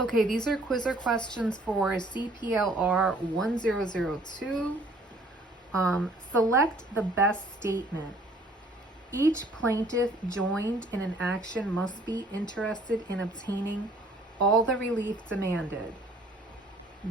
Okay, these are quizzer questions for CPLR 1002. Select the best statement. Each plaintiff joined in an action must be interested in obtaining all the relief demanded.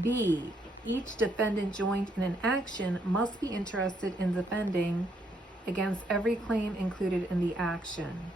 B, each defendant joined in an action must be interested in defending against every claim included in the action.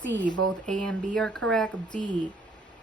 C, both A and B are correct. D,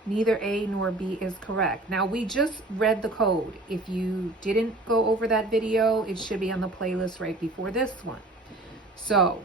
neither A nor B is correct. Now, we just read the code. If you didn't go over that video, it should be on the playlist right before this one. So,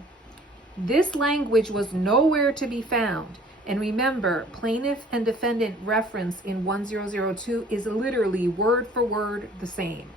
this language was nowhere to be found. And remember, plaintiff and defendant reference in 1002 is literally word for word the same.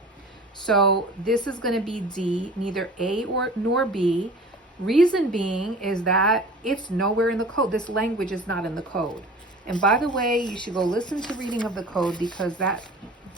So this is going to be D, neither A nor B. Reason being is that it's nowhere in the code. This language is not in the code. And by the way, you should go listen to reading of the code because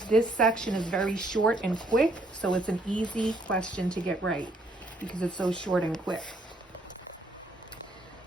this section is very short and quick. So it's an easy question to get right because it's so short and quick.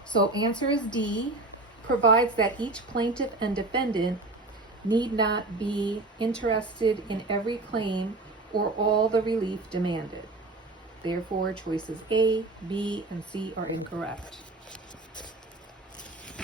So answer is D, provides that each plaintiff and defendant need not be interested in every claim or all the relief demanded. Therefore, choices A, B, and C are incorrect.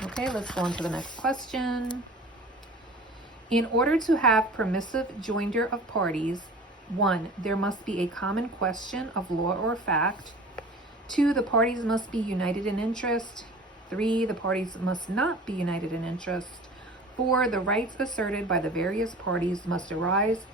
Okay, let's go on to the next question. In order to have permissive joinder of parties, 1, there must be a common question of law or fact. 2, the parties must be united in interest. 3, the parties must not be united in interest. 4, the rights asserted by the various parties must arise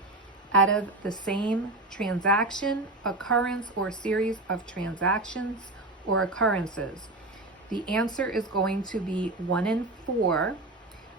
out of the same transaction, occurrence, or series of transactions or occurrences. The answer is going to be 1 and 4.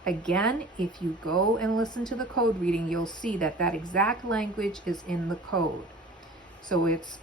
Again, if you go and listen to the code reading, you'll see that exact language is in the code. So it's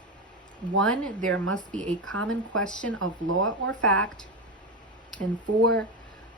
1, there must be a common question of law or fact. And 4,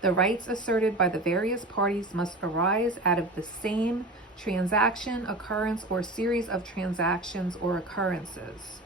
the rights asserted by the various parties must arise out of the same transaction, occurrence, or series of transactions or occurrences.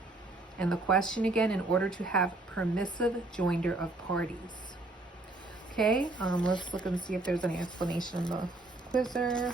And the question again, in order to have permissive joinder of parties. Okay, let's look and see if there's any explanation in the quizzer.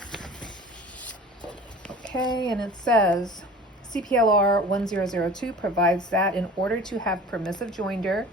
Okay, and it says, CPLR 1002 provides that in order to have permissive joinder,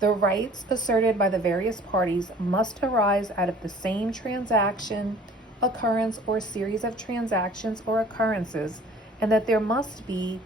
the rights asserted by the various parties must arise out of the same transaction, occurrence, or series of transactions or occurrences, and that there must be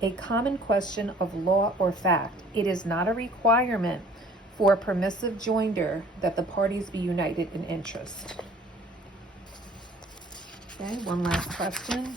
a common question of law or fact. It is not a requirement for permissive joinder that the parties be united in interest. Okay, one last question.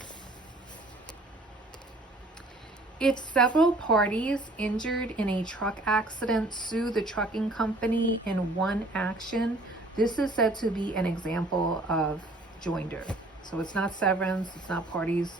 If several parties injured in a truck accident sue the trucking company in one action, this is said to be an example of joinder. So it's not severance, it's not parties.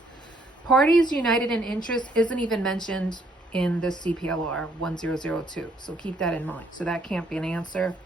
Parties united in interest isn't even mentioned in the CPLR 1002. So keep that in mind. So that can't be an answer.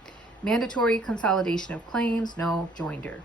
Mandatory consolidation of claims, no, joinder.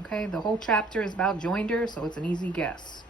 Okay, the whole chapter is about joinder, so it's an easy guess.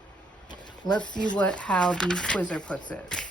Let's see how the quizzer puts it.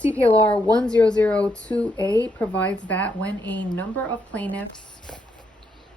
CPLR 1002A provides that when a number of plaintiffs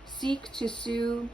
seek to sue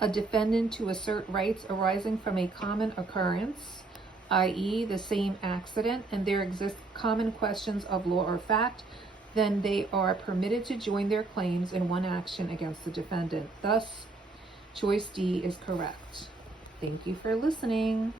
a defendant to assert rights arising from a common occurrence, i.e. the same accident, and there exist common questions of law or fact, then they are permitted to join their claims in one action against the defendant. Thus, choice D is correct. Thank you for listening.